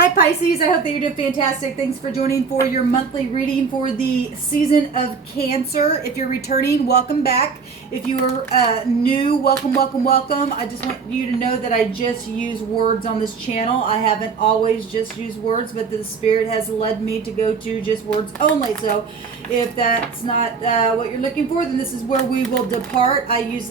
Hi Pisces, I hope that you're doing fantastic. Thanks for joining for your monthly reading for the season of Cancer. If you're returning, welcome back. If you are new, welcome, welcome, welcome. I just want you to know that I just use words on this channel. I haven't always just used words, but the Spirit has led me to go to just words only. So if that's not what you're looking for, then this is where we will depart. I use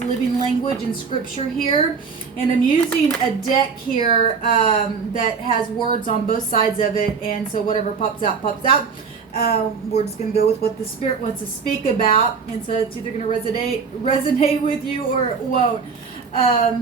living language and scripture here. And I'm using a deck here that has words on both sides of it, and so whatever pops out, pops out. We're just going to go with what the Spirit wants to speak about, and so it's either going to resonate with you or it won't.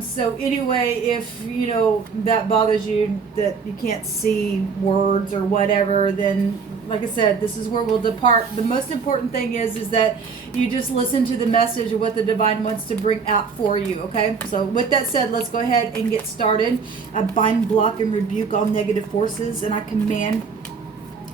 So anyway, if you know that bothers you, that you can't see words or whatever, then like I said, this is where we'll depart. The most important thing is that you just listen to the message of what the divine wants to bring out for you, okay? So with that said, let's go ahead and get started. I bind, block, and rebuke all negative forces, and I command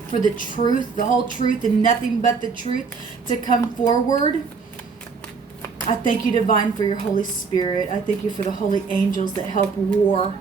for the truth, the whole truth, and nothing but the truth to come forward. I thank you, divine, for your Holy Spirit. I thank you for the holy angels that help war.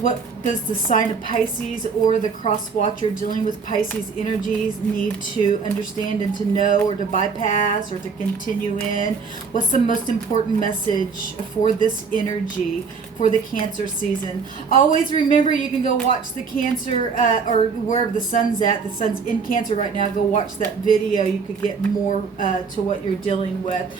What does the sign of Pisces or the cross watcher dealing with Pisces energies need to understand and to know, or to bypass, or to continue in? What's the most important message for this energy for the Cancer season? Always remember, you can go watch the Cancer or wherever the sun's at. The sun's in Cancer right now. Go watch that video. You could get more to what you're dealing with.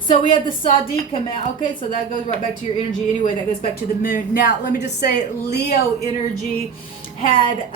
So we had the ShAhH come out. Okay, so that goes right back to your energy anyway. That goes back to the moon. Now, let me just say, Leo energy had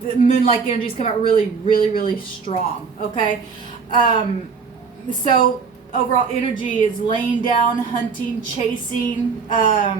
the moon-like energies come out really, really, really strong. Okay, so overall energy is laying down, hunting, chasing. I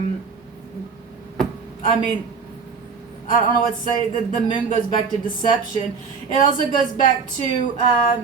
mean, I don't know what to say. The moon goes back to deception. It also goes back to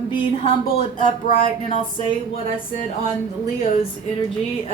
being humble and upright. And I'll say what I said on Leo's energy.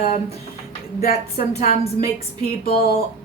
That sometimes makes people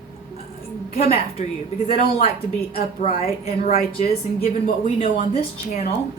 come after you because they don't like to be upright and righteous. And given what we know on this channel,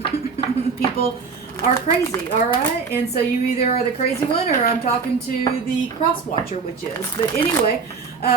people are crazy, all right? And so you either are the crazy one, or I'm talking to the cross watcher, which is. But anyway,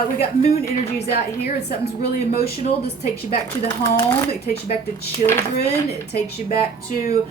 we got moon energies out here, and something's really emotional. This takes you back to the home. It takes you back to children. It takes you back to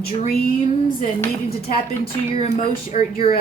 dreams and needing to tap into your emotion or your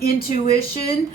intuition.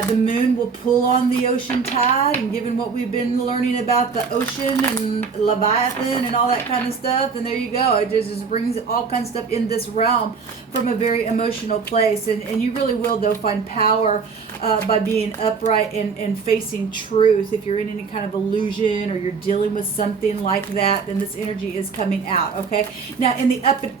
The moon will pull on the ocean tide, and given what we've been learning about the ocean and Leviathan and all that kind of stuff, and there you go. It just brings all kinds of stuff in this realm from a very emotional place. And you really will, though, find power by being upright and facing truth. If you're in any kind of illusion or you're dealing with something like that, then this energy is coming out, okay? Now, in the up and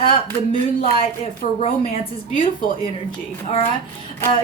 up, the moonlight for romance is beautiful energy, all right?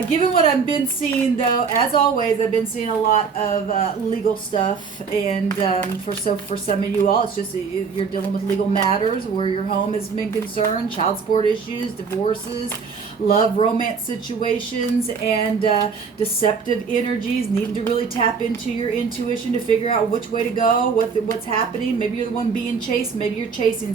Given what I've been seeing, though, as always, I've been seeing a lot of legal stuff, and for some of you all, it's just you're dealing with legal matters where your home has been concerned, child support issues, divorces, love, romance situations, and deceptive energies, needing to really tap into your intuition to figure out which way to go, what's happening. Maybe you're the one being chased, maybe you're chasing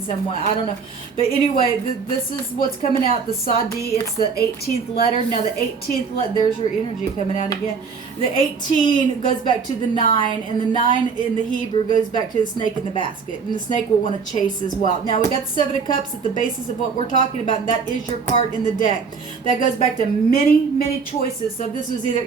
someone, I don't know. But anyway, this is what's coming out, the ShAhH. It's the 18th letter. Now the 18th letter, there's your energy coming out again. The 18 goes back to the 9, and the 9 in the Hebrew goes back to the snake in the basket, and the snake will want to chase as well. Now we got the 7 of Cups at the basis of what we're talking about, and that is your card in the deck. That goes back to many, many choices. So this was either,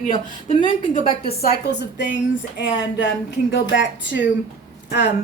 the moon can go back to cycles of things, and can go back to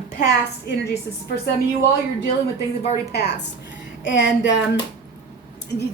past energies. So for some of you all, you're dealing with things that have already passed, and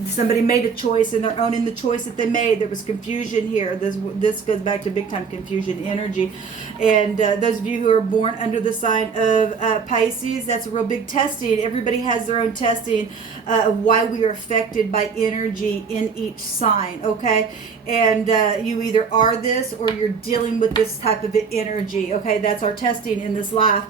somebody made a choice and they're owning the choice that they made. There was confusion here. This goes back to big time confusion energy. And those of you who are born under the sign of Pisces, that's a real big testing. Everybody has their own testing of why we are affected by energy in each sign, okay? And you either are this or you're dealing with this type of energy, okay? That's our testing in this life.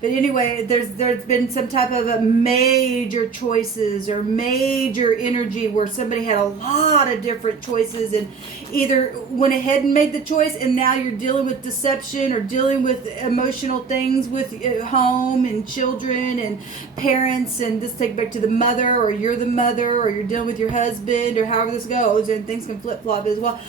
But anyway, there's been some type of major choices or major energy energy where somebody had a lot of different choices and either went ahead and made the choice, and now you're dealing with deception or dealing with emotional things with home and children and parents, and this take back to the mother, or you're the mother, or you're dealing with your husband, or however this goes, and things can flip-flop as well.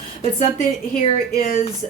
But something here is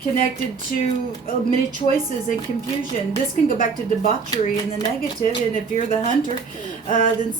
connected to many choices and confusion. This can go back to debauchery and the negative, and if you're the hunter, then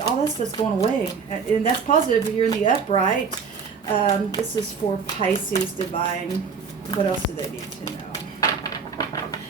all that stuff's going away, and that's positive if you're in the upright. This is for Pisces divine. What else do they need to know?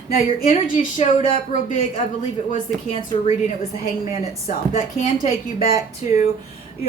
Now your energy showed up real big. I believe it was the Cancer reading. It was the Hangman itself. That can take you back to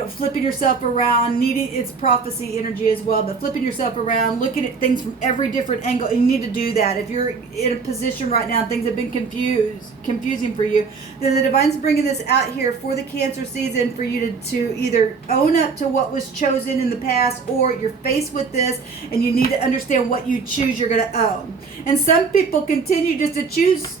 flipping yourself around, needing, it's prophecy energy as well, but flipping yourself around, looking at things from every different angle. You need to do that. If you're in a position right now, things have been confusing for you, then the Divine's bringing this out here for the Cancer season for you to either own up to what was chosen in the past, or you're faced with this and you need to understand what you choose you're going to own. And some people continue just to choose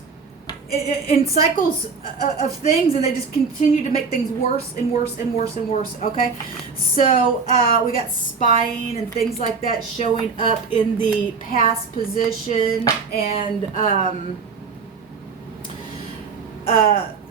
in cycles of things, and they just continue to make things worse and worse and worse and worse. Okay, so we got spying and things like that showing up in the past position, and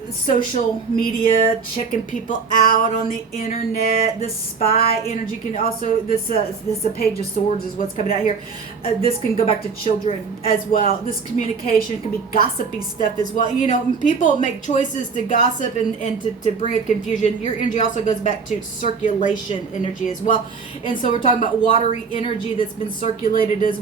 social media, checking people out on the internet. The spy energy can also, this is a Page of Swords is what's coming out here. This can go back to children as well. This communication can be gossipy stuff as well. People make choices to gossip and to bring a confusion. Your energy also goes back to circulation energy as well. And so we're talking about watery energy that's been circulated as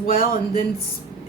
well, and then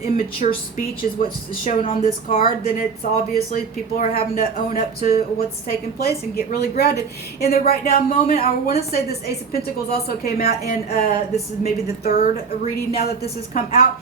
immature speech is what's shown on this card. Then it's obviously people are having to own up to what's taking place and get really grounded in the right now moment. I want to say this Ace of Pentacles also came out, and this is maybe the third reading now that this has come out.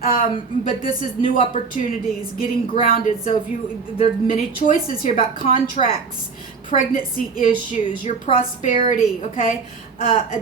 But this is new opportunities, getting grounded. So there's many choices here about contracts, pregnancy issues, your prosperity, okay?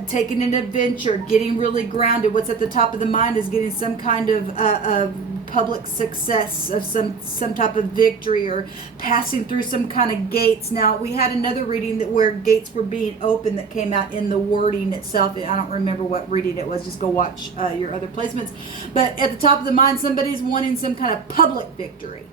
Taking an adventure, getting really grounded. What's at the top of the mind is getting some kind of public success, of some type of victory, or passing through some kind of gates. Now, we had another reading where gates were being opened that came out in the wording itself. I don't remember what reading it was. Just go watch your other placements. But at the top of the mind, somebody's wanting some kind of public victory.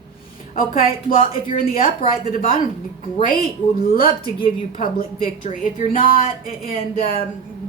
Okay, well, if you're in the upright, the Divine would be great, would love to give you public victory. If you're not, and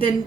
then,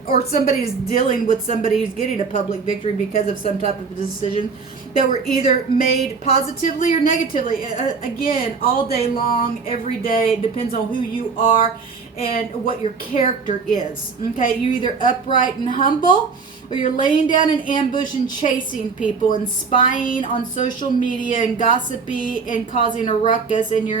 or somebody's dealing with somebody who's getting a public victory because of some type of decision that were either made positively or negatively. Again, all day long, every day, it depends on who you are and what your character is. Okay, you're either upright and humble, or you're laying down an ambush and chasing people and spying on social media and gossipy and causing a ruckus, and you're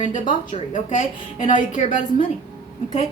in debauchery, okay? And all you care about is money, okay?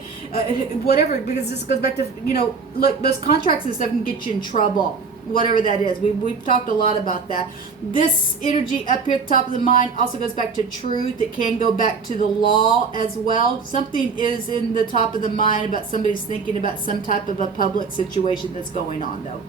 Whatever, because this goes back to, look, those contracts and stuff can get you in trouble, whatever that is. We've talked a lot about that. This energy up here at the top of the mind also goes back to truth. It can go back to the law as well. Something is in the top of the mind about somebody's thinking about some type of a public situation that's going on, though.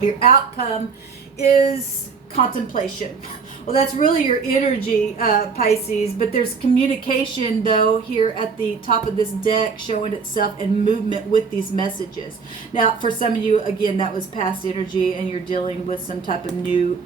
Your outcome is contemplation. Well, that's really your energy, Pisces, but there's communication, though, here at the top of this deck showing itself and movement with these messages. Now, for some of you, again, that was past energy, and you're dealing with some type of new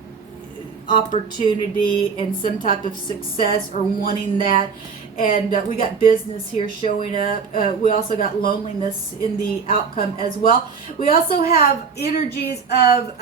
opportunity and some type of success or wanting that. And we got business here showing up. We also got loneliness in the outcome as well. We also have energies of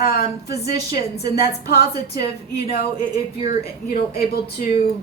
physicians, and that's positive, if you're, able to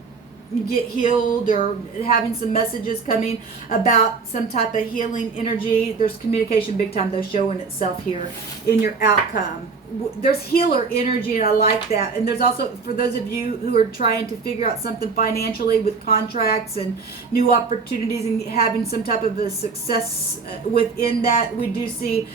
get healed, or having some messages coming about some type of healing energy. There's communication big time, though, showing itself here in your outcome. There's healer energy, and I like that. And there's also, for those of you who are trying to figure out something financially with contracts and new opportunities and having some type of a success within that, we do see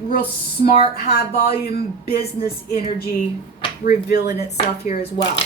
real smart, high volume business energy revealing itself here as well.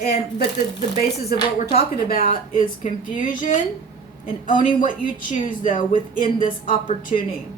But the basis of what we're talking about is confusion and owning what you choose, though, within this opportunity.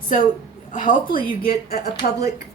So hopefully you get a public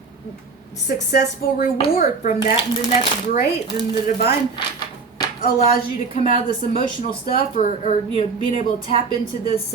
successful reward from that, and then that's great. Then the Divine allows you to come out of this emotional stuff, or being able to tap into this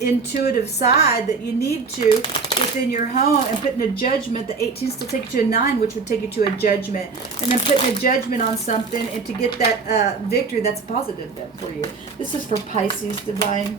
intuitive side that you need to within your home, and putting a judgment. The 18 still take you to a 9, which would take you to a judgment, and then putting a judgment on something, and to get that victory. That's positive then for you. This is for Pisces divine.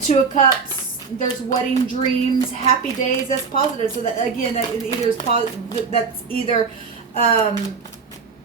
2 of Cups. There's wedding dreams, happy days. That's positive. So that again, that either is positive. That's either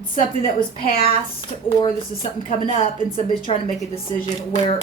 something that was past, or this is something coming up, and somebody's trying to make a decision where,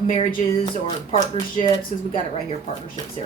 marriages or partnerships, because we got it right here, partnerships here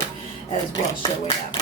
as well showing up.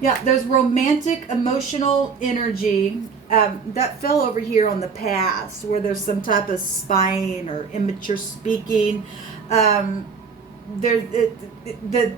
Yeah, there's romantic, emotional energy that fell over here on the past, where there's some type of spying or immature speaking. The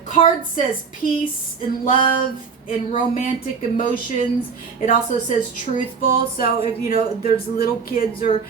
card says peace and love and romantic emotions. It also says truthful. So if there's little kids or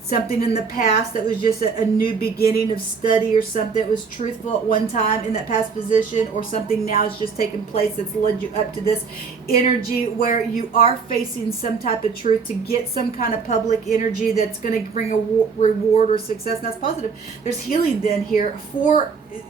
something in the past that was just a new beginning of study, or something that was truthful at one time in that past position, or something now is just taking place that's led you up to this energy where you are facing some type of truth to get some kind of public energy that's going to bring a reward or success, and that's positive. There's healing then here.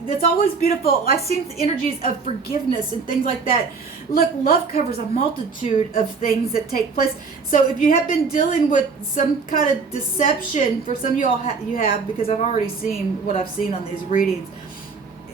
That's always beautiful. I see the energies of forgiveness and things like that. Look, love covers a multitude of things that take place. So if you have been dealing with some kind of deception, for some of you all you have, because I've already seen what I've seen on these readings,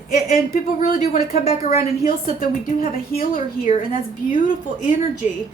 and people really do want to come back around and heal something. We do have a healer here, and that's beautiful energy.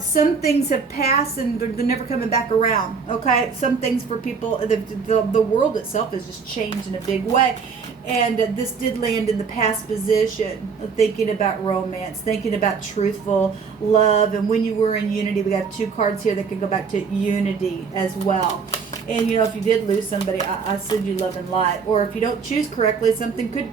Some things have passed and they're never coming back around. Okay, some things for people, the world itself has just changed in a big way. And this did land in the past position, thinking about romance, thinking about truthful love. And when you were in unity, we got 2 cards here that could go back to unity as well. And, if you did lose somebody, I send you love and light. Or if you don't choose correctly, something could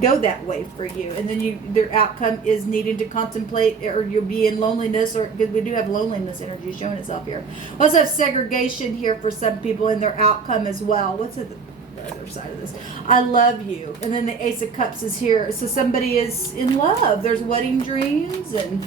go that way for you. And then their outcome is needing to contemplate, or you'll be in loneliness, or because we do have loneliness energy showing itself here. We also have segregation here for some people in their outcome as well. What's it? The other side of this, I love you, and then the Ace of Cups is here, so somebody is in love. There's wedding dreams and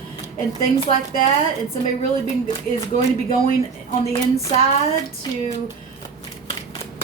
things like that, and somebody really is going to be going on the inside to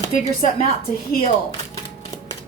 figure something out, to heal.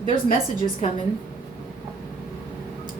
There's messages coming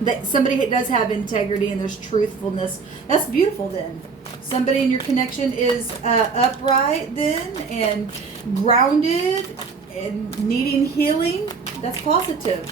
that somebody does have integrity, and there's truthfulness. That's beautiful then. Somebody in your connection is upright then, and grounded, and needing healing. That's positive.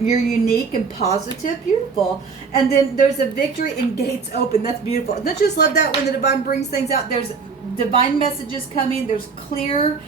You're unique and positive. Beautiful. And then there's a victory and gates open. That's beautiful. Don't you just love that when the divine brings things out? There's divine messages coming. There's clear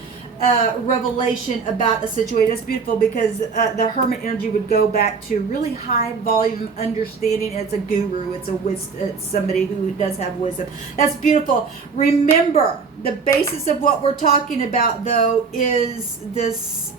revelation about a situation. That's beautiful, because the hermit energy would go back to really high volume understanding. It's a guru. It's somebody who does have wisdom. That's beautiful. Remember, the basis of what we're talking about, though, is this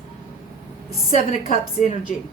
7 of Cups energy.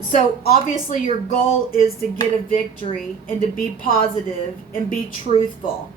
So obviously your goal is to get a victory and to be positive and be truthful.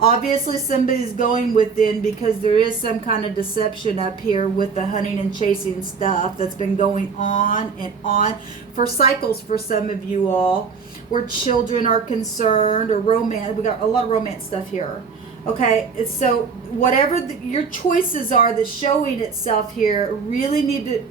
Obviously somebody's going within, because there is some kind of deception up here with the hunting and chasing stuff that's been going on and on for cycles for some of you all, where children are concerned, or romance. We got a lot of romance stuff here. Okay, so whatever your choices are that's showing itself here, really need to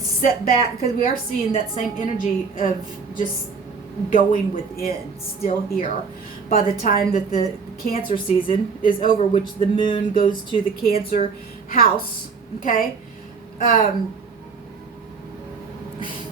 set back, because we are seeing that same energy of just going within still here by the time that the Cancer season is over, which the moon goes to the Cancer house. Okay,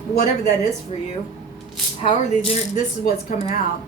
whatever that is for you, however this is what's coming out.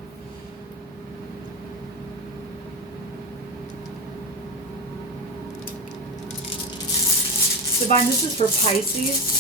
Divine, this is for Pisces.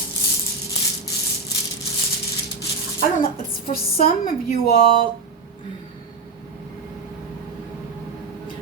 I don't know, it's for some of you all.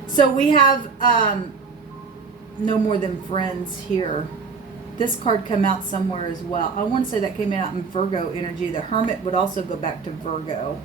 So we have no more than friends here. This card come out somewhere as well. I want to say that came out in Virgo energy. The Hermit would also go back to Virgo.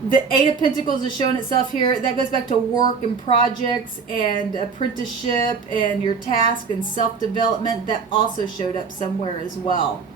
The Eight of Pentacles is showing itself here. That goes back to work and projects and apprenticeship and your task and self-development. That also showed up somewhere as well.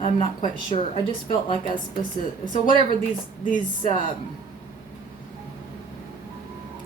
I'm not quite sure. I just felt like I was supposed to. So whatever these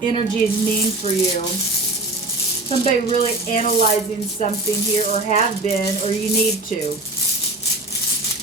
energies mean for you, somebody really analyzing something here, or have been, or you need to.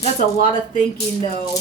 That's a lot of thinking, though.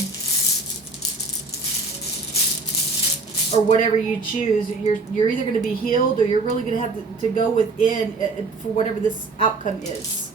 Or whatever you choose, you're either going to be healed, or you're really going to have to go within for whatever this outcome is.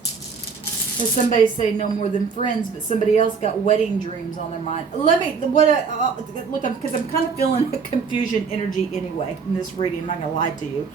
And somebody say no more than friends, but somebody else got wedding dreams on their mind. Look, because I'm kind of feeling a confusion energy anyway in this reading. I'm not going to lie to you.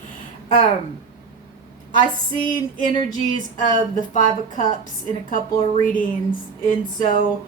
I seen energies of the Five of Cups in a couple of readings, and so.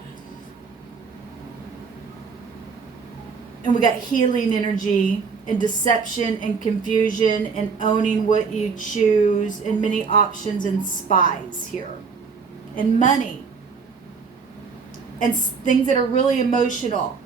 And we got healing energy and deception and confusion and owning what you choose and many options and spies here. And money. And things that are really emotional.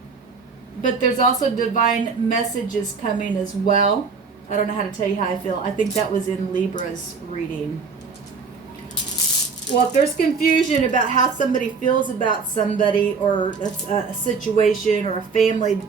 But there's also divine messages coming as well. I don't know how to tell you how I feel. I think that was in Libra's reading. Well, if there's confusion about how somebody feels about somebody, or a situation, or a family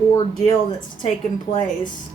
ordeal that's taken place,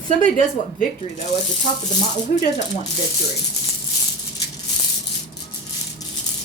somebody does want victory, though, at the top of the mind. Well, who doesn't want victory?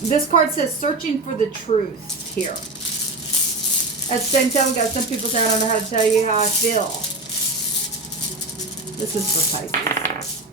This card says searching for the truth here. At the same time, we got some people saying, I don't know how to tell you how I feel. This is for Pisces.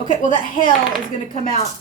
Okay, well, that hell is going to come out.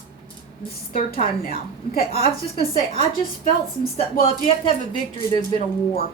This is third time now. Okay, I was just going to say, I just felt some stuff. Well, if you have to have a victory, there's been a war,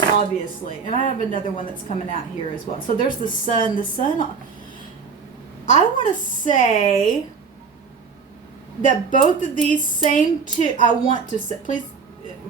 obviously. And I have another one that's coming out here as well. So there's the sun. The sun, I want to say that both of these same two, I want to say, please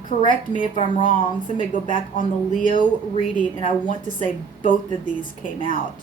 correct me if I'm wrong. Somebody go back on the Leo reading, and I want to say both of these came out.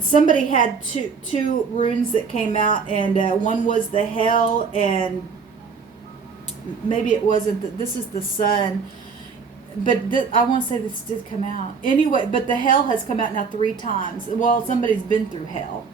Somebody had two runes that came out, and one was the hell, and maybe it wasn't. This is the sun, but I want to say this did come out anyway. But the hell has come out now 3 times. Well, somebody's been through hell.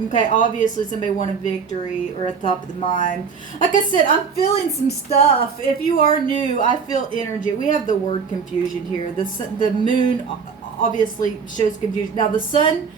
Okay, obviously somebody won a victory or at the top of the mind. Like I said, I'm feeling some stuff. If you are new, I feel energy. We have the word confusion here. The moon obviously shows confusion. Now the sun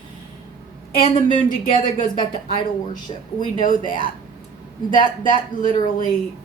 and the moon together goes back to idol worship. We know that. That literally,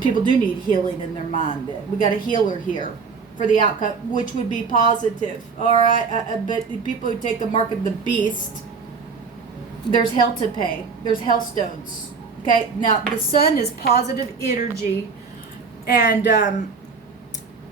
people do need healing in their mind. We got a healer here for the outcome, which would be positive. All right, but the people who take the mark of the beast, there's hell to pay. There's hellstones. Okay, now the sun is positive energy, and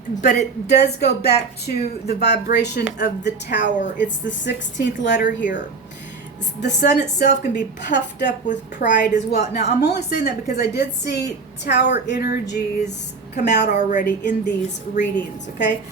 but it does go back to the vibration of the tower. It's the 16th letter here. The sun itself can be puffed up with pride as well. Now, I'm only saying that because I did see tower energies come out already in these readings, okay?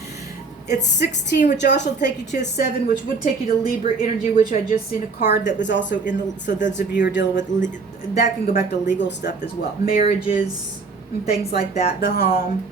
It's 16, which also take you to a 7, which would take you to Libra energy, which I just seen a card that was also in the, so those of you who are dealing with, that can go back to legal stuff as well. Marriages and things like that, the home.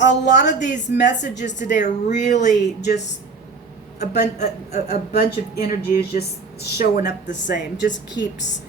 A lot of these messages today are really just a bunch of energy is just showing up the same, just keeps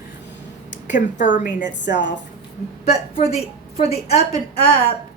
confirming itself. But for the up and up,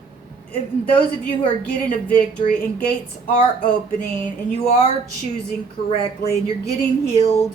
those of you who are getting a victory and gates are opening and you are choosing correctly and you're getting healed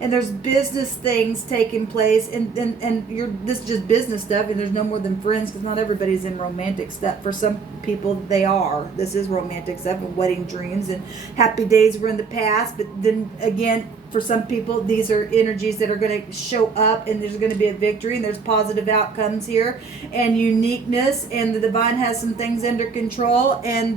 and there's business things taking place, and you're, this is just business stuff, and there's no more than friends, because not everybody's in romantic stuff. For some people they are. This is romantic stuff and wedding dreams and happy days were in the past, but then again, for some people these are energies that are going to show up, and there's going to be a victory, and there's positive outcomes here and uniqueness, and the divine has some things under control, and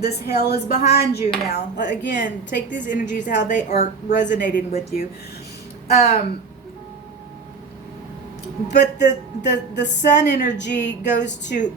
this hell is behind you now. Again, take these energies how they are resonating with you. But the sun energy goes to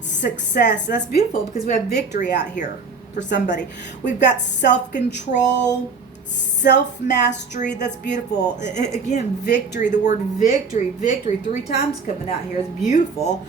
success. That's beautiful because we have victory out here for somebody. We've got self-control, self-mastery. That's beautiful. Again, victory, the word victory, 3 times coming out here. It's beautiful.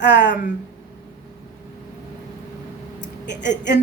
And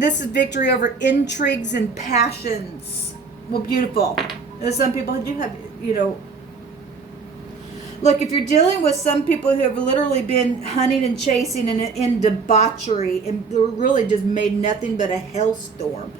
this is victory over intrigues and passions. Well, beautiful. There's some people who do have, look, if you're dealing with some people who have literally been hunting and chasing and in debauchery and they're really just made nothing but a hellstorm,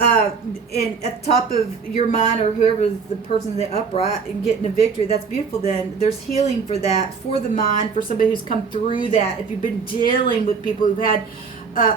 and at the top of your mind, or whoever's the person in the upright, and getting a victory, that's beautiful. Then there's healing for that, for the mind, for somebody who's come through that. If you've been dealing with people who've had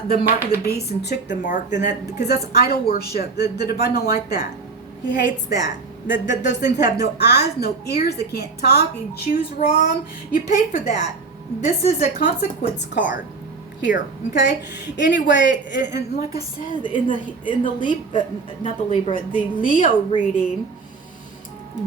the mark of the beast and took the mark, then that, because that's idol worship. The divine don't like that. He hates that. That those things have no eyes, no ears, they can't talk, you choose wrong, you pay for that. This is a consequence card here, okay? Anyway, and like I said, in the Leo reading,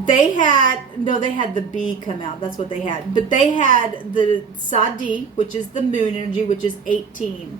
they had the bee come out. That's what they had. But they had the Sadi, which is the moon energy, which is 18.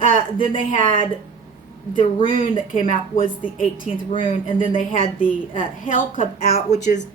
Then they had the rune that came out was the 18th rune, and then they had the hell come out, which is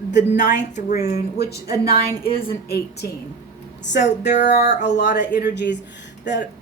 the 9th rune, which a 9 is an 18. So there are a lot of energies that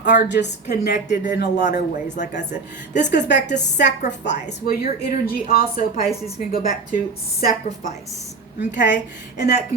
are just connected in a lot of ways. Like I said, this goes back to sacrifice. Well, your energy also, Pisces, can go back to sacrifice. Okay, and that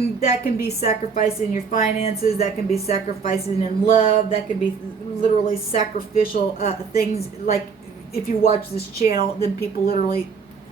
can be sacrificing your finances, that can be sacrificing in love, that can be literally sacrificial things. Like if you watch this channel, then people literally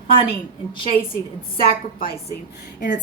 hunting and chasing and sacrificing, and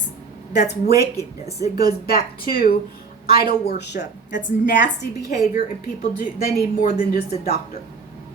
that's wickedness. It goes back to idol worship. That's nasty behavior, and they need more than just a doctor.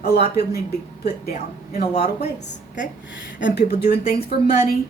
A lot of people need to be put down in a lot of ways. Okay, and people doing things for money.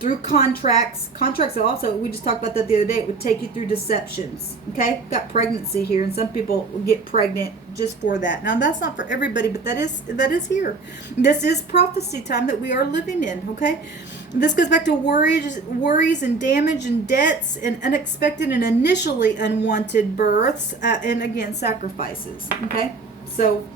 Through contracts also, we just talked about that the other day, it would take you through deceptions. Okay, got pregnancy here, and some people get pregnant just for that. Now that's not for everybody, but that is here. This is prophecy time that we are living in. Okay, this goes back to worries and damage and debts and unexpected and initially unwanted births, and again sacrifices. Okay, so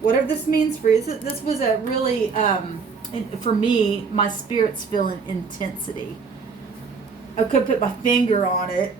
whatever this means for you, this was a really for me, my spirit's feeling intensity. I couldn't put my finger on it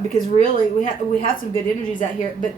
because really we have some good energies out here. But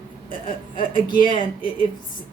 again, if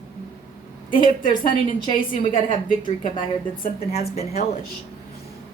there's hunting and chasing, we got to have victory come out here. Then something has been hellish.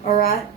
All right,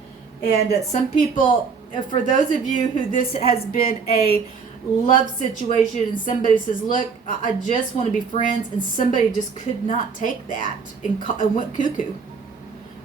and some people, for those of you who this has been a love situation and somebody says, look, I just want to be friends, and somebody just could not take that and went cuckoo,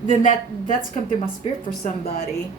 then that's come through my spirit for somebody.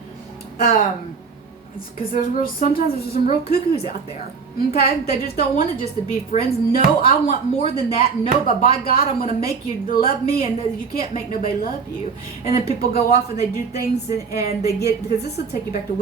It's because sometimes there's some real cuckoos out there. Okay, they just don't want to be friends. No, I want more than that. No, but by God, I'm going to make you love me, and you can't make nobody love you. And then people go off and they do things, and they get, because this will take you back to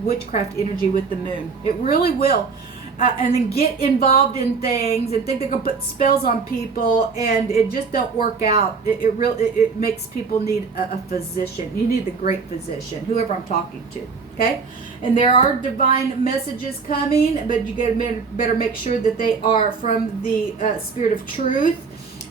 witchcraft energy with the moon. It really will. And then get involved in things and think they're going to put spells on people, and it just don't work out. It makes people need a physician. You need the great physician, whoever I'm talking to. Okay, and there are divine messages coming, but you better make sure that they are from the spirit of truth,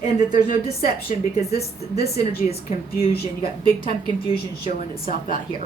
and that there's no deception, because this energy is confusion. You got big time confusion showing itself out here.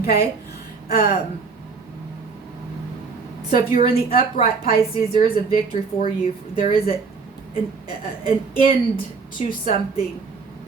Okay, so if you're in the upright, Pisces, there is a victory for you. There is an end to something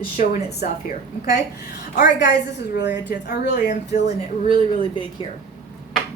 showing itself here. Okay, all right, guys, this is really intense. I really am feeling it really, really big here.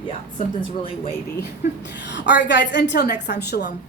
Yeah, something's really wavy. All right, guys, until next time, shalom.